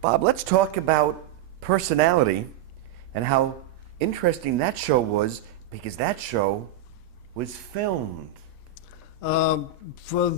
Bob, let's talk about personality and how interesting that show was because that show was filmed. For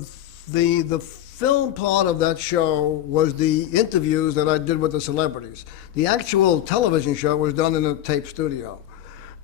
the film part of that show was the interviews that I did with the celebrities. The actual television show was done in a tape studio.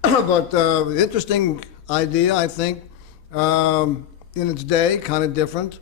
But the interesting idea, I think, in its day, kind of different.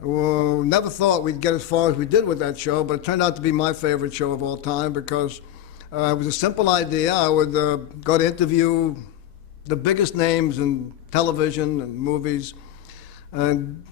Never thought we'd get as far as we did with that show, but it turned out to be my favorite show of all time because it was a simple idea. I would go to interview the biggest names in television and movies and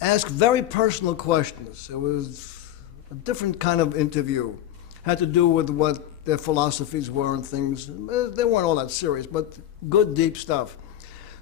ask very personal questions. It was a different kind of interview. Had to do with what their philosophies were and things. They weren't all that serious, but good, deep stuff.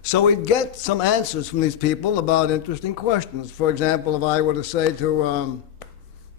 So we'd get some answers from these people about interesting questions. For example, if I were to say to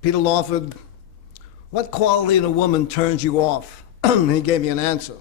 Peter Lawford, what quality in a woman turns you off? He gave me an answer.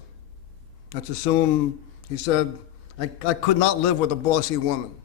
Let's assume he said, I could not live with a bossy woman.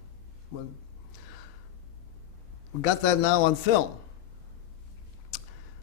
Well, we got that now on film.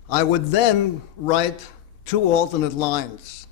I would then write two alternate lines,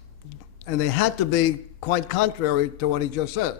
and they had to be quite contrary to what he just said.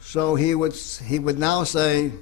So he would now say,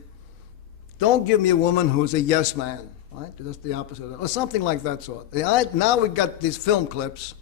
don't give me a woman who's a yes man, right? That's the opposite, or something like that sort. Now we've got these film clips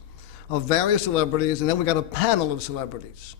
of various celebrities, and then we got a panel of celebrities.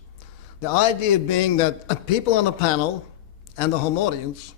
The idea being that people on the panel and the home audience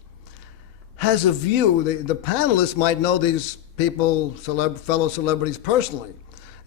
has a view. The panelists might know these people, fellow celebrities personally,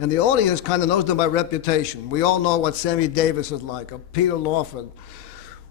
and the audience kind of knows them by reputation. We all know what Sammy Davis is like, or Peter Lawford,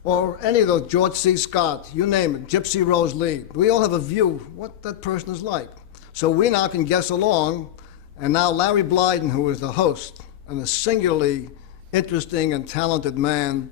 or any of those, George C. Scott, you name it, Gypsy Rose Lee. We all have a view what that person is like. So we now can guess along, and now Larry Blyden, who is the host, and a singularly interesting and talented man,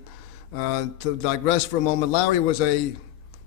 to digress for a moment, Larry was a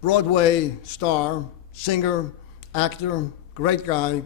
Broadway star, singer, actor, great guy.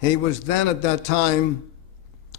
He was then at that time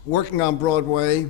working on Broadway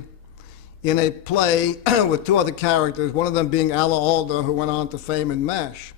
in a play with two other characters, one of them being Alla Alda, who went on to fame in MASH.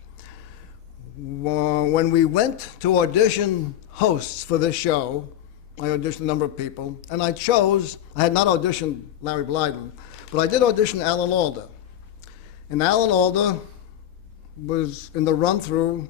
When we went to audition hosts for this show, I auditioned a number of people, and I had not auditioned Larry Blyden, but I did audition Alan Alda. And Alan Alda was in the run-through,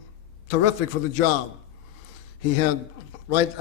terrific for the job. He had right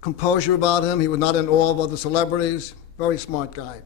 composure about him. He was not in awe of other celebrities. Very smart guy.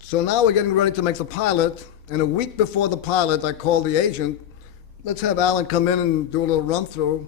So now we're getting ready to make the pilot, and a week before the pilot, I called the agent. Let's have Alan come in and do a little run-through.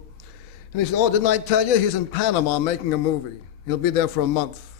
And he said, oh, didn't I tell you? He's in Panama making a movie. He'll be there for a month.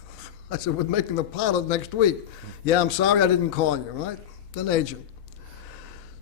I said, we're making the pilot next week. Yeah, I'm sorry I didn't call you, right? An agent.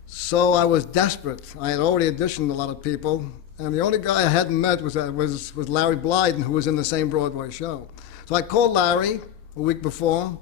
So I was desperate. I had already auditioned a lot of people, and the only guy I hadn't met was Larry Blyden, who was in the same Broadway show. So I called Larry a week before,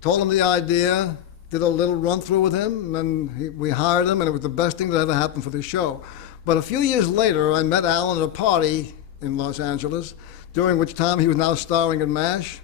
told him the idea, did a little run-through with him, and then we hired him, and it was the best thing that ever happened for the show. But a few years later, I met Alan at a party in Los Angeles, during which time he was now starring in MASH,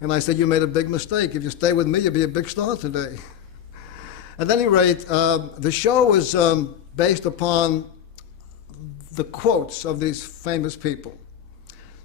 and I said, you made a big mistake. If you stay with me, you'll be a big star today. At any rate, the show was based upon the quotes of these famous people.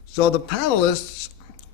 So the panelists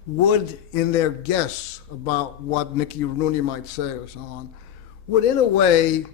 would, in their guess about what Mickey Rooney might say or so on, would in a way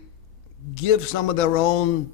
give some of their own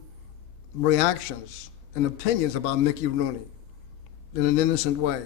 reactions and opinions about Mickey Rooney in an innocent way.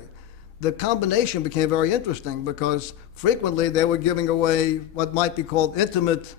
The combination became very interesting because frequently they were giving away what might be called intimate,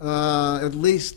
at least,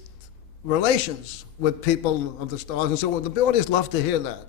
relations with people of the stars, and so the audience loved to hear that.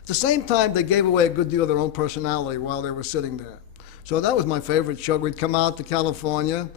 At the same time, they gave away a good deal of their own personality while they were sitting there. So that was my favorite show. We'd come out to California.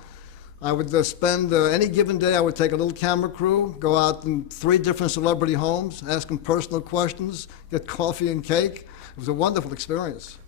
I would spend any given day, I would take a little camera crew, go out in 3 different celebrity homes, ask them personal questions, get coffee and cake. It was a wonderful experience.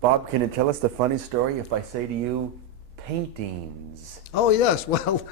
Bob, can you tell us the funny story if I say to you, paintings? Oh, yes. Well,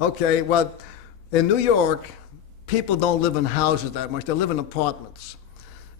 okay. Well, in New York, people don't live in houses that much. They live in apartments.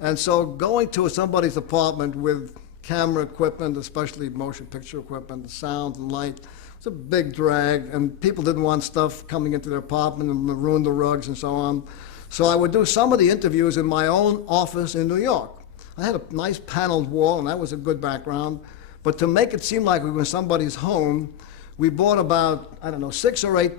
And so going to somebody's apartment with camera equipment, especially motion picture equipment, sound and light, it's a big drag, and people didn't want stuff coming into their apartment and ruin the rugs and so on. So I would do some of the interviews in my own office in New York. I had a nice paneled wall, and that was a good background. But to make it seem like we were in somebody's home, we bought about, I don't know, 6 or 8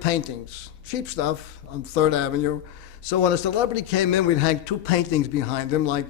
paintings, cheap stuff on 3rd Avenue. So when a celebrity came in, we'd hang 2 paintings behind him, like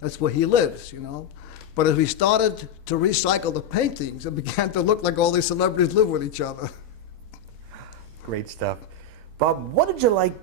that's where he lives, you know. But as we started to recycle the paintings, it began to look like all these celebrities live with each other. Great stuff. Bob, what did you like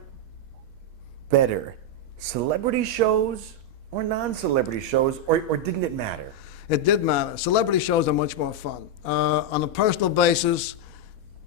better, celebrity shows or non-celebrity shows, or didn't it matter? It did matter. Celebrity shows are much more fun. On a personal basis,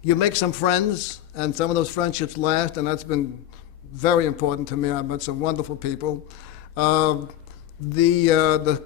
you make some friends, and some of those friendships last, and that's been very important to me. I've met some wonderful people. The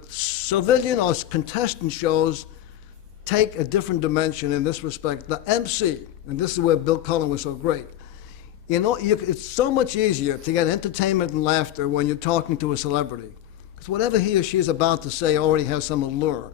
civilian or contestant shows take a different dimension in this respect. The MC, and this is where Bill Cullen was so great. You know, it's so much easier to get entertainment and laughter when you're talking to a celebrity. Because whatever he or she is about to say already has some allure.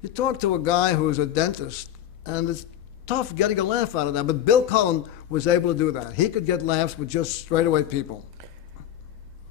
You talk to a guy who's a dentist, and it's tough getting a laugh out of that. But Bill Cullen was able to do that. He could get laughs with just straightaway people.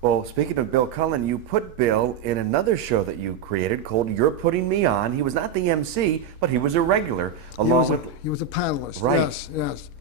Well, speaking of Bill Cullen, you put Bill in another show that you created called You're Putting Me On. He was not the MC, but he was a regular. He was a panelist. Right. Yes, yes.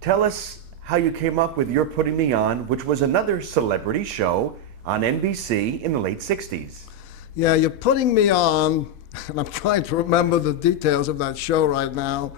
Tell us how you came up with You're Putting Me On, which was another celebrity show on NBC in the late 60s. Yeah, You're Putting Me On, and I'm trying to remember the details of that show right now,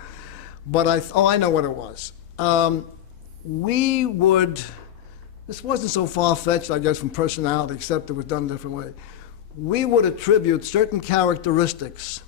but I know what it was. This wasn't so far-fetched, I guess, from personality, except it was done a different way. We would attribute certain characteristics.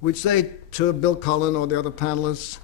We'd say to Bill Cullen or the other panelists,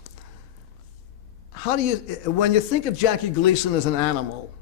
when you think of Jackie Gleason as an animal,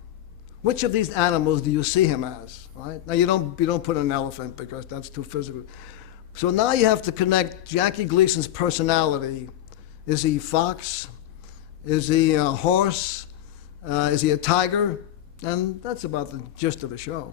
which of these animals do you see him as, right? Now, you don't put an elephant because that's too physical. So now you have to connect Jackie Gleason's personality. Is he fox? Is he a horse? Is he a tiger? And that's about the gist of the show.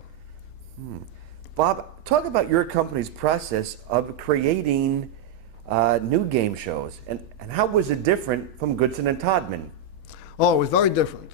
Bob, talk about your company's process of creating new game shows, and how was it different from Goodson and Todman? Oh, it was very different.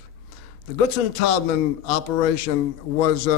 The Goodson and Todman operation was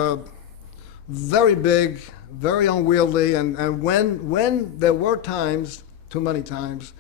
very big, very unwieldy, and when there were times, too many times,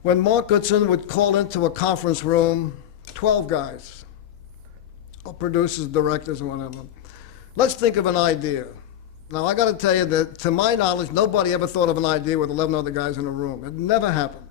when Mark Goodson would call into a conference room, 12 guys, or producers, directors, or whatever. Let's think of an idea. Now, I got to tell you that, to my knowledge, nobody ever thought of an idea with 11 other guys in a room. It never happened.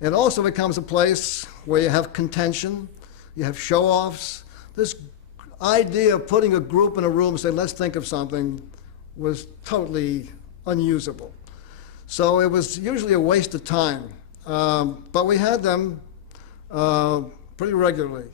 It also becomes a place where you have contention, you have show-offs. This idea of putting a group in a room and saying, let's think of something, was totally unusable. So it was usually a waste of time. But we had them pretty regularly.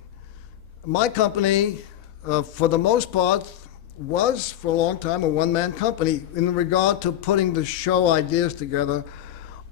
My company, for the most part, was for a long time a one-man company in regard to putting the show ideas together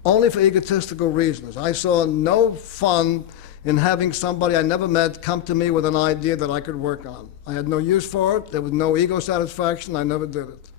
only for egotistical reasons. I saw no fun in having somebody I never met come to me with an idea that I could work on. I had no use for it. There was no ego satisfaction. I never did it.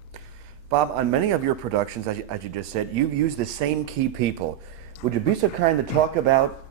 Bob, on many of your productions, as you just said, you've used the same key people. Would you be so kind to talk about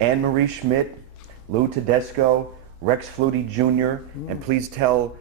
Anne Marie Schmidt, Lou Tedesco, Rex Flutie Jr., and please tell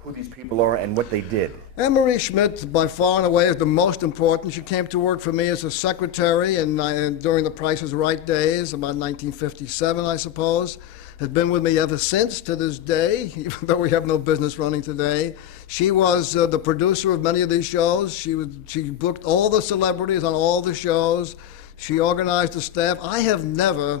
who these people are and what they did. Anne Marie Schmidt, by far and away, is the most important. She came to work for me as a secretary and during the Price is Right days, about 1957, I suppose. Has been with me ever since, to this day, even though we have no business running today. She was the producer of many of these shows. She booked all the celebrities on all the shows. She organized the staff. I have never,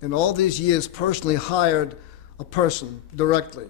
in all these years, personally hired a person directly.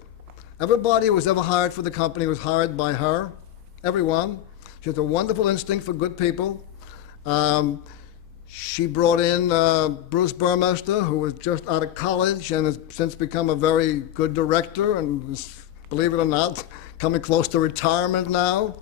Everybody who was ever hired for the company was hired by her, everyone. She has a wonderful instinct for good people. She brought in Bruce Burmester, who was just out of college and has since become a very good director and is, believe it or not, coming close to retirement now.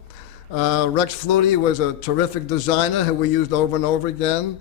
Rex Flutie was a terrific designer who we used over and over again.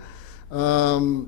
Lou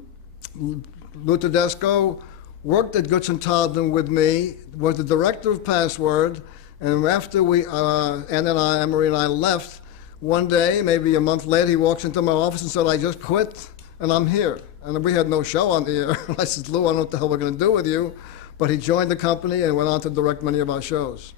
Tedesco worked at Goodson Todman with me, was the director of Password, and after Anne Marie and I left, one day, maybe a month later, he walks into my office and said, I just quit, and I'm here. And we had no show on the air. I said, Lou, I don't know what the hell we're going to do with you, but he joined the company and went on to direct many of our shows.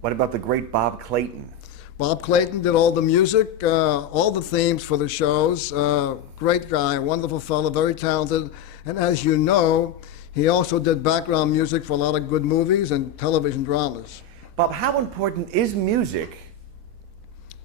What about the great Bob Clayton? Bob Clayton did all the music, all the themes for the shows. Great guy, wonderful fellow, very talented. And as you know, he also did background music for a lot of good movies and television dramas. Bob, how important is music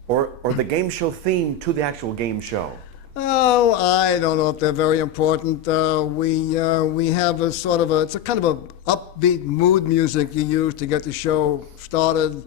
or the game show theme to the actual game show? Oh, I don't know if they're very important. We have a sort of it's a kind of a upbeat mood music you use to get the show started,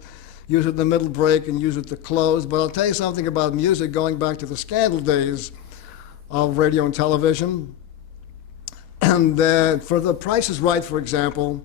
use it in the middle break and use it to close. But I'll tell you something about music going back to the scandal days of radio and television. And for The Price is Right, for example,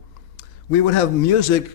we would have music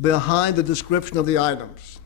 behind the description of the items.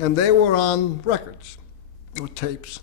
And they were on records or tapes.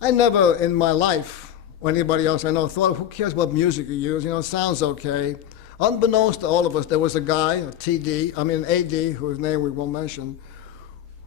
I never in my life, or anybody else I know, thought, who cares what music you use? You know, it sounds okay. Unbeknownst to all of us, there was a guy, an AD, whose name we won't mention,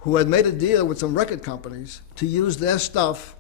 who had made a deal with some record companies to use their stuff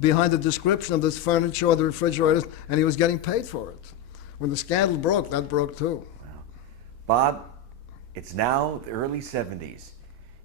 behind the description of this furniture or the refrigerators, and he was getting paid for it. When the scandal broke, that broke too. Wow. Bob, it's now the early 70s.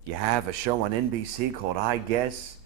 You have a show on NBC called I Guess.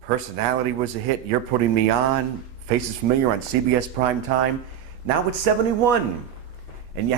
Personality was a hit. You're Putting Me On. Faces Familiar on CBS Primetime. Now it's 71. And you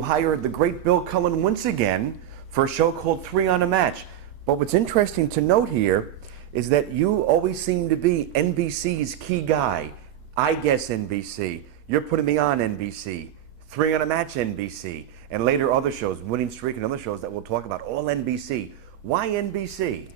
hired the great Bill Cullen once again for a show called 3 on a Match. But what's interesting to note here is that you always seem to be NBC's key guy. I Guess NBC. You're Putting Me On NBC. 3 on a Match NBC. And later other shows, Winning Streak and other shows that we'll talk about, all NBC. Why NBC?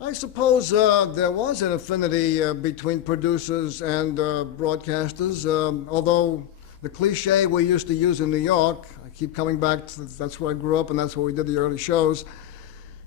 I suppose there was an affinity between producers and broadcasters, although the cliche we used to use in New York, I keep coming back to that's where I grew up and that's where we did the early shows.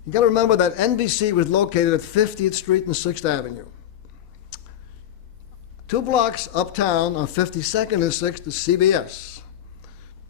You got to remember that NBC was located at 50th Street and 6th Avenue. 2 blocks uptown on 52nd and 6th is CBS.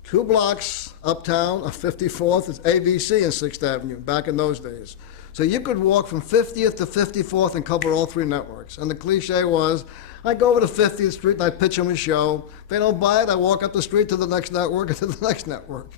2 blocks uptown on 54th is ABC and 6th Avenue, back in those days. So you could walk from 50th to 54th and cover all 3 networks. And the cliche was, I go over to 50th Street and I pitch them a show. If they don't buy it, I walk up the street to the next network and to the next network.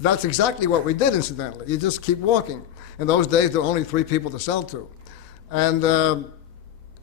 That's exactly what we did, incidentally. You just keep walking. In those days, there were only 3 people to sell to. And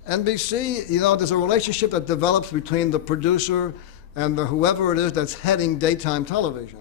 NBC, you know, there's a relationship that develops between the producer and whoever it is that's heading daytime television.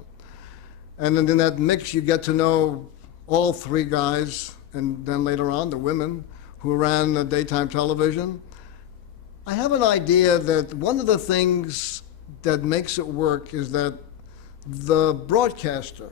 And then in that mix, you get to know all 3 guys, and then later on, the women who ran daytime television. I have an idea that one of the things that makes it work is that the broadcaster,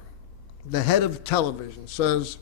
the head of television, says,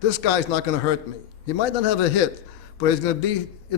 this guy's not going to hurt me. He might not have a hit, but it'll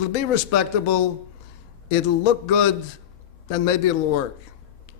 be respectable, it'll look good, and maybe it'll work.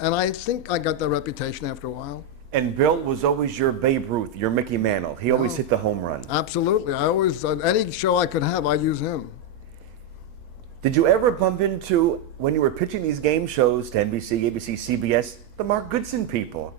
And I think I got that reputation after a while. And Bill was always your Babe Ruth, your Mickey Mantle. He always hit the home run. Absolutely. I always, any show I could have, I'd use him. Did you ever bump into, when you were pitching these game shows to NBC, ABC, CBS, the Mark Goodson people?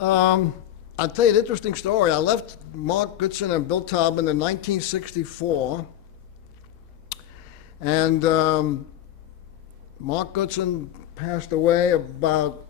I'll tell you an interesting story. I left Mark Goodson and Bill Taubman in 1964. And Mark Goodson passed away about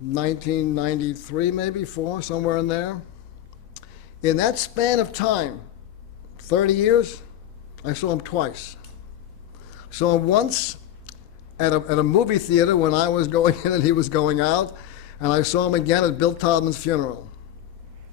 1993, maybe 4, somewhere in there. In that span of time, 30 years, I saw him twice. Saw him once at a movie theater when I was going in and he was going out, and I saw him again at Bill Taubman's funeral.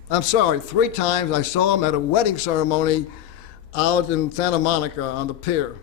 I'm sorry, 3 times. I saw him at a wedding ceremony out in Santa Monica on the pier.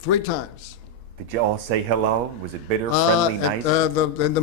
3 times. Did you all say hello? Was it bitter, friendly, nice? In the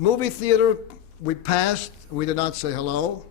movie theater, we passed. We did not say hello.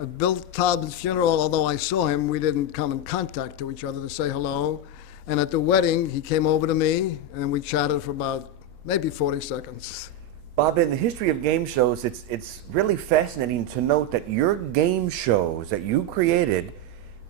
At Bill Taubman's funeral, although I saw him, we didn't come in contact to each other to say hello. And at the wedding, he came over to me, and we chatted for about maybe 40 seconds. Bob, in the history of game shows, it's really fascinating to note that your game shows that you created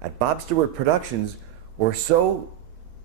at Bob Stewart Productions were so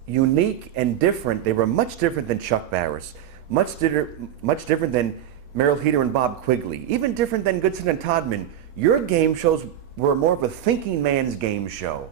unique and different. They were much different than Chuck Barris, much different than Merrill Heater and Bob Quigley, even different than Goodson and Todman. Your game shows were more of a thinking man's game show.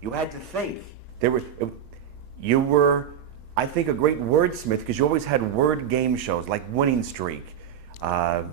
You had to think. I think, a great wordsmith because you always had word game shows like Winning Streak. I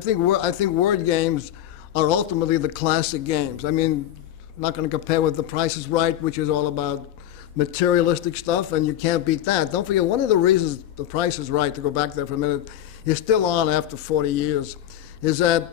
think word games are ultimately the classic games. I mean, I'm not going to compare with The Price is Right, which is all about materialistic stuff, and you can't beat that. Don't forget, one of the reasons The Price is Right, to go back there for a minute, is still on after 40 years, is that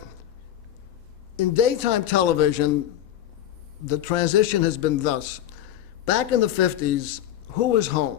in daytime television, the transition has been thus. Back in the 50s, who was home?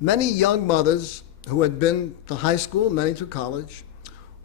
Many young mothers who had been to high school, many to college,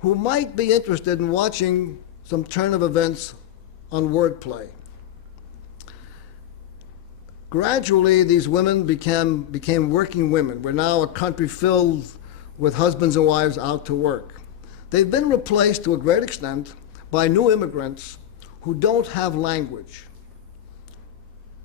who might be interested in watching some turn of events on wordplay. Gradually, these women became working women. We're now a country filled with husbands and wives out to work. They've been replaced to a great extent by new immigrants who don't have language.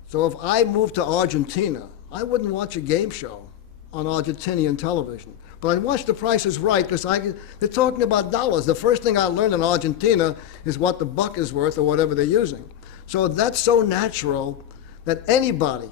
So if I moved to Argentina, I wouldn't watch a game show on Argentinian television. But I'd watch The Price is Right because they're talking about dollars. The first thing I learned in Argentina is what the buck is worth or whatever they're using. So that's so natural that anybody,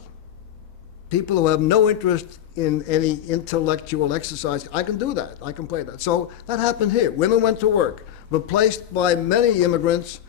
people who have no interest in any intellectual exercise, I can do that. I can play that. So that happened here. Women went to work, replaced by many immigrants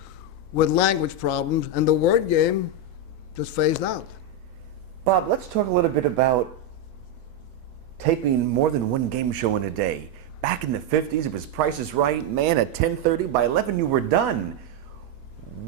with language problems, and the word game just phased out. Bob, let's talk a little bit about taping more than one game show in a day. Back in the 50s, it was Price is Right, man, at 10:30. By 11, you were done.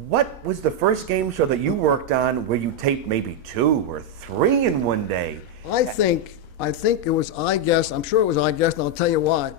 What was the first game show that you worked on where you taped maybe 2 or 3 in one day? I think it was I Guess. I'm sure it was I Guess, and I'll tell you why.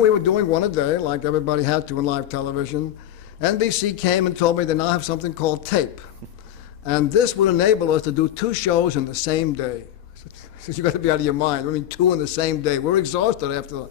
We were doing one a day, like everybody had to in live television. NBC came and told me they now have something called tape. And this would enable us to do 2 shows in the same day. You got to be out of your mind. I mean, 2 in the same day. We're exhausted after.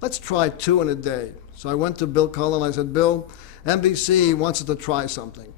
Let's try 2 in a day. So I went to Bill Cullen. I said, Bill, NBC wants us to try something.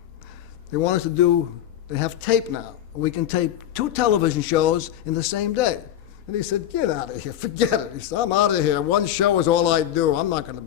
They want us to do. They have tape now. We can tape 2 television shows in the same day. And he said, get out of here. Forget it. He said, I'm out of here. 1 show is all I do. I'm not going to.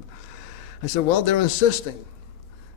I said, well, they're insisting.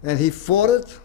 And he fought it.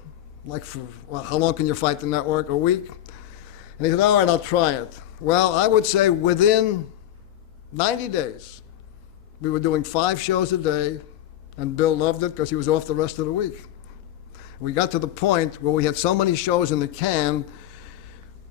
Like, for, well, how long can you fight the network? A week? And he said, all right, I'll try it. Well, I would say within 90 days, we were doing 5 shows a day, and Bill loved it because he was off the rest of the week. We got to the point where we had so many shows in the can,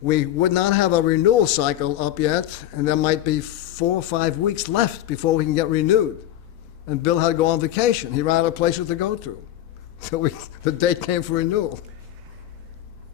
we would not have a renewal cycle up yet, and there might be 4 or 5 weeks left before we can get renewed. And Bill had to go on vacation. He ran out of places to go to. So the date came for renewal.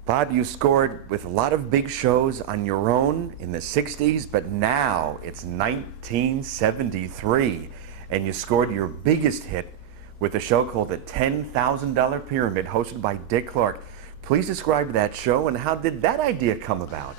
Bob, you scored with a lot of big shows on your own in the 60s, but now it's 1973, and you scored your biggest hit with a show called The $10,000 Pyramid, hosted by Dick Clark. Please describe that show, and how did that idea come about?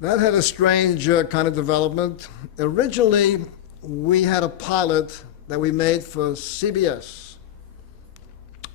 That had a strange kind of development. Originally, we had a pilot that we made for CBS,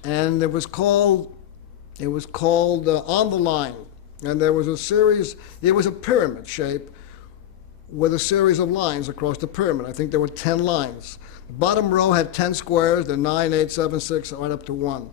and it was called On the Line. And there was a series, it was a pyramid shape with a series of lines across the pyramid. I think there were 10 lines. The bottom row had 10 squares, the 9, 8, 7, 6, right up to 1.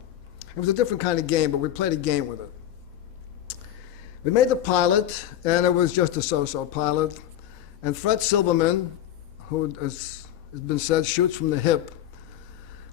It was a different kind of game, but we played a game with it. We made the pilot, and it was just a so-so pilot. And Fred Silverman, who, as has been said, shoots from the hip,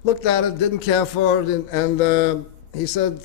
looked at it, didn't care for it, and he said,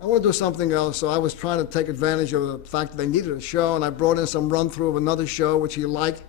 I want to do something else. So I was trying to take advantage of the fact that they needed a show, and I brought in some run-through of another show, which he liked.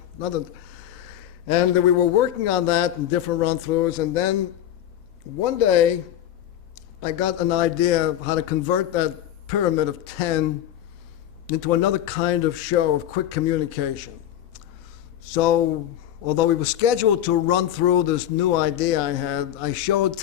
And we were working on that in different run-throughs, and then one day I got an idea of how to convert that pyramid of 10 into another kind of show of quick communication. So although we were scheduled to run through this new idea I had, I showed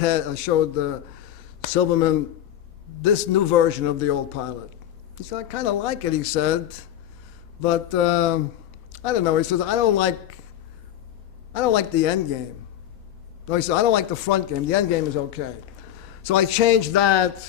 Silverman this new version of the old pilot. He said, I kind of like it, he said, but I don't know. He says, I don't like the end game. No, he said, I don't like the front game. The end game is okay. So I changed that.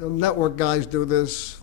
Network guys do this.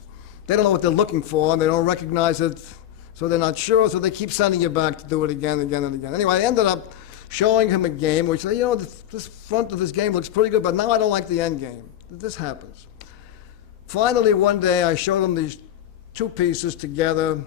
They don't know what they're looking for, and they don't recognize it, so they're not sure, so they keep sending you back to do it again and again and again. Anyway, I ended up showing him a game where he said, you know, this front of this game looks pretty good, but now I don't like the end game. This happens. Finally, one day, I showed him these 2 pieces together.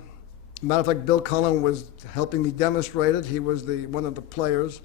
Matter of fact, Bill Cullen was helping me demonstrate it. He was one of the players.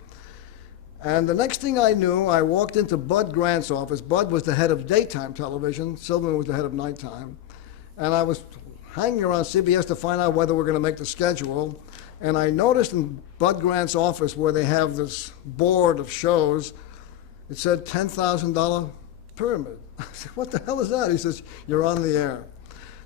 And the next thing I knew, I walked into Bud Grant's office. Bud was the head of daytime television. Silverman was the head of nighttime. And I was hanging around CBS to find out whether we're going to make the schedule. And I noticed in Bud Grant's office where they have this board of shows, it said $10,000 pyramid. I said, what the hell is that? He says, you're on the air.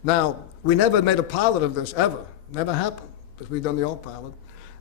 Now, we never made a pilot of this, ever. Never happened, because we'd done the old pilot.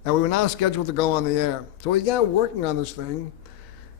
And we were now scheduled to go on the air. So we got working on this thing.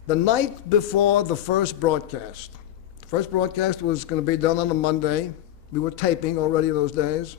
The night before the first broadcast, the first broadcast was going to be done on a Monday. We were taping already those days.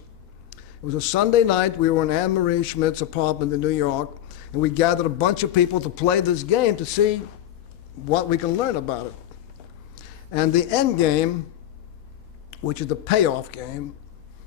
It was a Sunday night. We were in Anne Marie Schmidt's apartment in New York, and we gathered a bunch of people to play this game to see what we can learn about it. And the end game, which is the payoff game,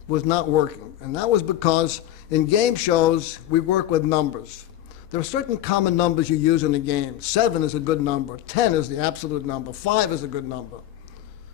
was not working. And that was because in game shows, we work with numbers. There are certain common numbers you use in a game. 7 is a good number. 10 is the absolute number. 5 is a good number.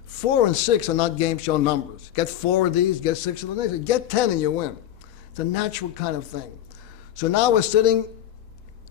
4 and 6 are not game show numbers. Get 4 of these, get 6 of these. Get 10 and you win. It's a natural kind of thing. So now we're sitting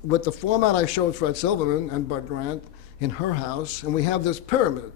with the format I showed Fred Silverman and Bud Grant in her house, and we have this pyramid,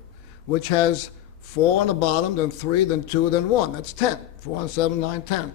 which has 4 on the bottom, then 3, then 2, then 1. That's 10. 4, 7, 9, 10.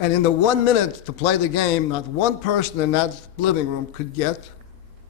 And in the 1 minute to play the game, not one person in that living room could get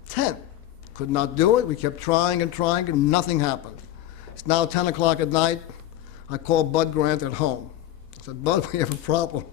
10. Could not do it. We kept trying, and nothing happened. It's now 10 o'clock at night. I called Bud Grant at home. I said, Bud, we have a problem.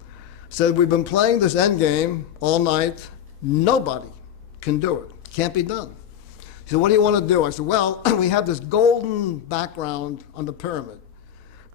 I said, we've been playing this end game all night. Nobody can do it. Can't be done. He said, what do you want to do? I said, well, we have this golden background on the pyramid.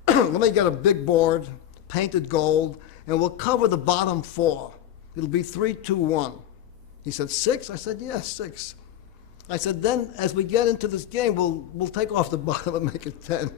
Let me get a big board, painted gold, and we'll cover the bottom 4. It'll be 3, 2, 1. He said, 6? I said, yes, 6. I said, then as we get into this game, we'll take off the bottom and make it 10.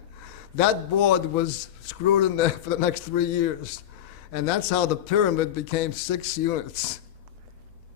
That board was screwed in there for the next 3 years. And that's how the pyramid became 6 units.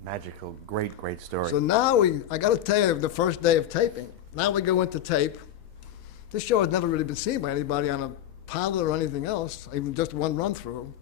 Magical, great, great story. So now I got to tell you, the first day of taping, now we go into tape. This show has never really been seen by anybody on a pilot or anything else, even just one run through.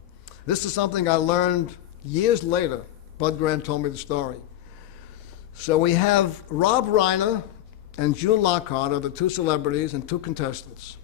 This is something I learned years later. Bud Grant told me the story. So we have Rob Reiner and June Lockhart are the 2 celebrities and 2 contestants.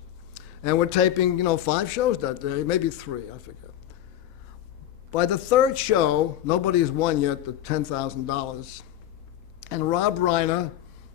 And we're taping, 5 shows that day, maybe 3, I forget. By the 3rd show, nobody has won yet the $10,000. And Rob Reiner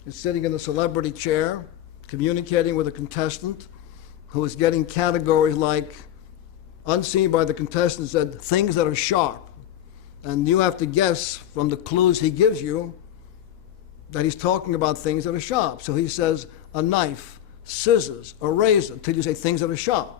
is sitting in the celebrity chair, communicating with a contestant who is getting categories like, unseen by the contestants, that things that are sharp. And you have to guess from the clues he gives you that he's talking about things that are sharp. So he says a knife, scissors, a razor, until you say things that are sharp.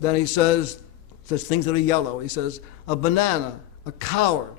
Then he says things that are yellow. He says a banana, a coward,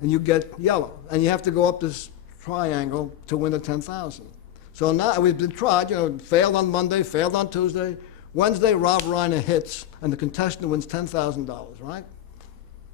and you get yellow. And you have to go up this triangle to win the 10,000. So now we've been tried, failed on Monday, failed on Tuesday. Wednesday, Rob Reiner hits, and the contestant wins $10,000, right?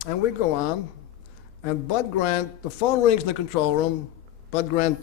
And we go on, and Bud Grant, the phone rings in the control room, Bud Grant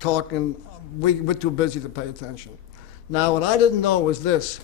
talking, we're too busy to pay attention. Now, what I didn't know was this,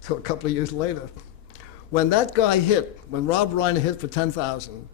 till a couple of years later. When that guy hit, when Rob Reiner hit for 10,000,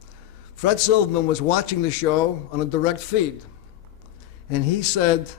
Fred Silverman was watching the show on a direct feed. And he said,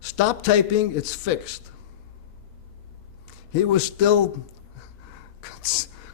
stop taping, it's fixed. He was still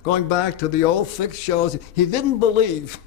going back to the old fixed shows. He didn't believe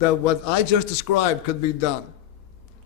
that what I just described could be done.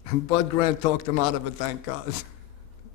And Bud Grant talked him out of it, thank God.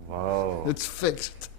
Whoa. It's fixed.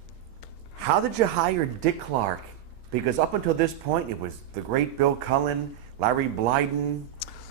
How did you hire Dick Clark? Because up until this point, it was the great Bill Cullen, Larry Blyden.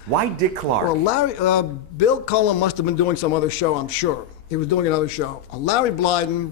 Why Dick Clark? Well, Bill Cullen must have been doing some other show, I'm sure. He was doing another show. Larry Blyden,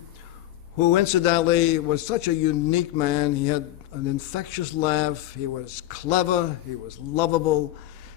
who incidentally was such a unique man, he had an infectious laugh, he was clever, he was lovable,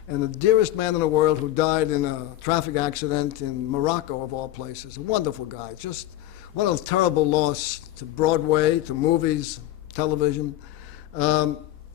and the dearest man in the world who died in a traffic accident in Morocco, of all places. A wonderful guy. Just what a terrible loss to Broadway, to movies, television.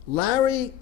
Larry,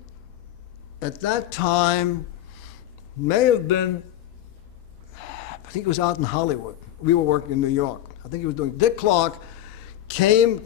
at that time, may have been, I think he was out in Hollywood. We were working in New York. I think he was doing, Dick Clark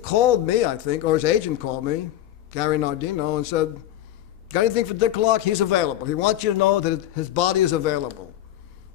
called me, I think, or his agent called me, Gary Nardino, and said, got anything for Dick Clark? He's available. He wants you to know that his body is available.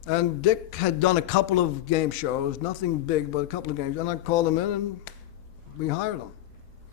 And Dick had done a couple of game shows, nothing big, but a couple of games. And I called him in, and we hired him.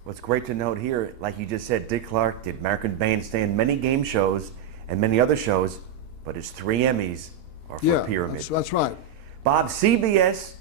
What's great to note here, like you just said, Dick Clark did American Bandstand, many game shows, and many other shows, but his 3 Emmys are for Pyramid. That's right. Bob, CBS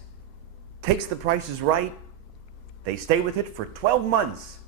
takes The Price is Right. They stay with it for 12 months.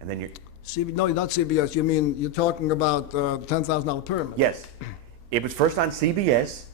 And then you're... No, not CBS. You mean, you're talking about $10,000 Pyramid? Yes. It was first on CBS,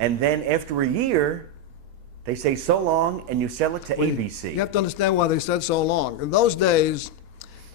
and then after a year, they say so long, and you sell it to ABC. You have to understand why they said so long. In those days,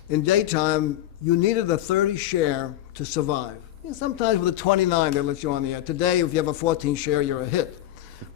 in daytime, you needed a 30 share to survive. Sometimes with a 29, they let you on the air. Today, if you have a 14 share, you're a hit.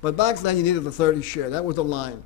But back then, you needed a 30 share. That was the line.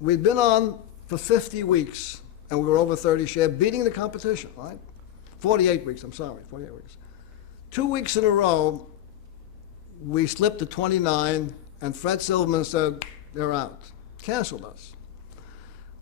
We'd been on for 50 weeks, and we were over 30 share, beating the competition, right? 48 weeks, I'm sorry, 48 weeks. 2 weeks in a row, we slipped to 29, and Fred Silverman said, they're out. Canceled us.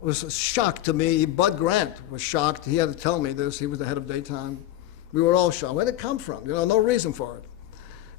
It was a shock to me. Bud Grant was shocked. He had to tell me this. He was the head of daytime. We were all shocked. Where did it come from? You know, no reason for it.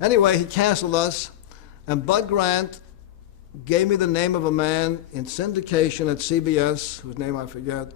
Anyway, he canceled us, and Bud Grant gave me the name of a man in syndication at CBS, whose name I forget.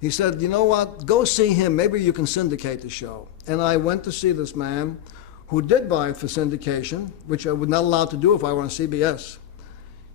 He said, you know what, go see him. Maybe you can syndicate the show. And I went to see this man who did buy it for syndication, which I was not allowed to do if I were on CBS.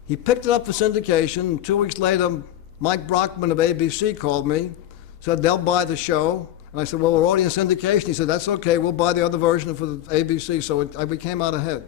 He picked it up for syndication, and 2 weeks later, Mike Brockman of ABC called me, said they'll buy the show. And I said, well, we're already in syndication. He said, that's okay, we'll buy the other version for the ABC. So we came out ahead.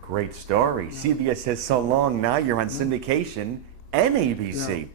Great story. CBS says so long, now you're on syndication and ABC.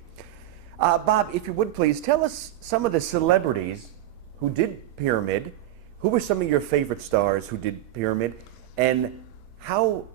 Yeah. Bob, if you would please, tell us some of the celebrities who did Pyramid. Who were some of your favorite stars who did Pyramid? And how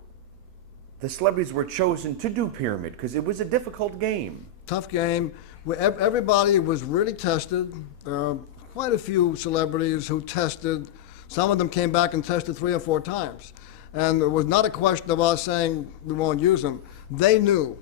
the celebrities were chosen to do Pyramid, because it was a difficult game. Tough game. Everybody was really tested. Quite a few celebrities who tested. Some of them came back and tested 3 or 4 times. And it was not a question of us saying we won't use them. They knew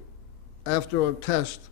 after a test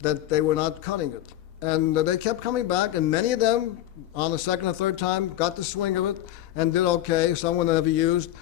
that they were not cutting it. And they kept coming back, and many of them, on the 2nd or 3rd time, got the swing of it and did okay. Some were never used.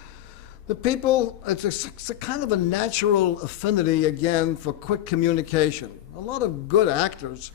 The people, it's a kind of a natural affinity, again, for quick communication. A lot of good actors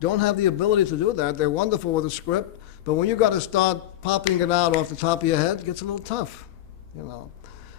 don't have the ability to do that. They're wonderful with a script, but when you got to start popping it out off the top of your head, it gets a little tough, you know.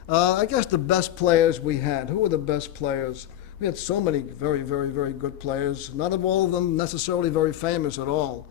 I guess the best players we had, who were the best players? We had so many very, very, very good players. Not all of them necessarily very famous at all.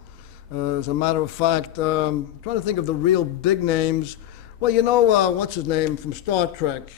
As a matter of fact, I'm trying to think of the real big names. Well, you know, what's his name from Star Trek?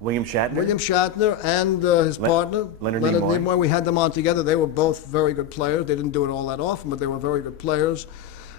William Shatner? William Shatner and his partner, Leonard Nimoy. We had them on together. They were both very good players. They didn't do it all that often, but they were very good players.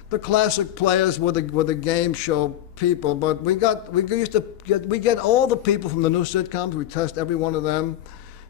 The classic players were the game show people, but we get all the people from the new sitcoms. We test every one of them.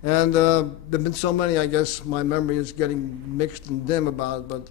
And there've been so many, I guess my memory is getting mixed and dim about it, but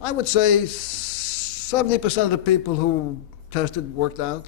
I would say 70% of the people who tested worked out.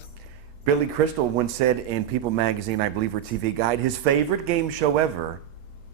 Billy Crystal once said in People magazine, I believe, or TV Guide, his favorite game show ever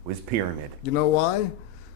was Pyramid. You know why?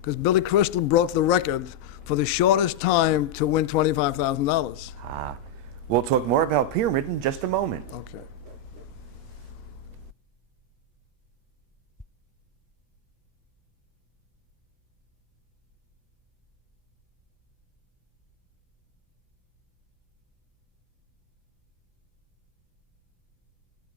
Because Billy Crystal broke the record for the shortest time to win $25,000. We'll talk more about Pyramid in just a moment. Okay.